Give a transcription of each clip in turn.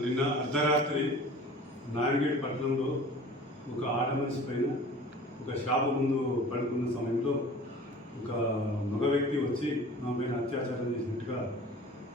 నిన్న అర్ధరాత్రి నారాయణగేట్ పట్టణంలో ఒక ఆడమనిషి పైన ఒక షాపు ముందు పడుకున్న సమయంలో ఒక మగ వ్యక్తి వచ్చి మా పైన అత్యాచారం చేసినట్టుగా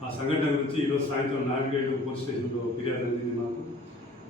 ఆ సంఘటన గురించి ఈరోజు సాయంత్రం నారాయణగేట్ పోలీస్ స్టేషన్లో ఫిర్యాదు అందింది మాకు.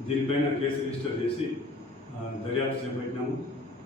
దీనిపైన కేసు రిజిస్టర్ చేసి దర్యాప్తు చేపట్టినాము.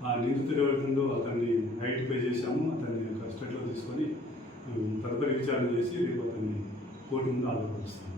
ఆ నిందితుడు ఎవరితో అతన్ని ఐడెంటిఫై చేశాము. అతన్ని కస్టడీలో తీసుకొని తదుపరి విచారణ చేసి రేపు అతన్ని కోర్టు ముందు హాజరుపరుస్తాము.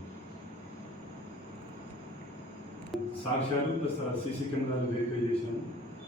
సాక్ష్యాలు ప్లస్ సీసీ కెమెరాలు వెరిఫై చేశాము.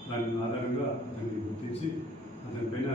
దాని ఆధారంగా అతన్ని గుర్తించి అతని పైన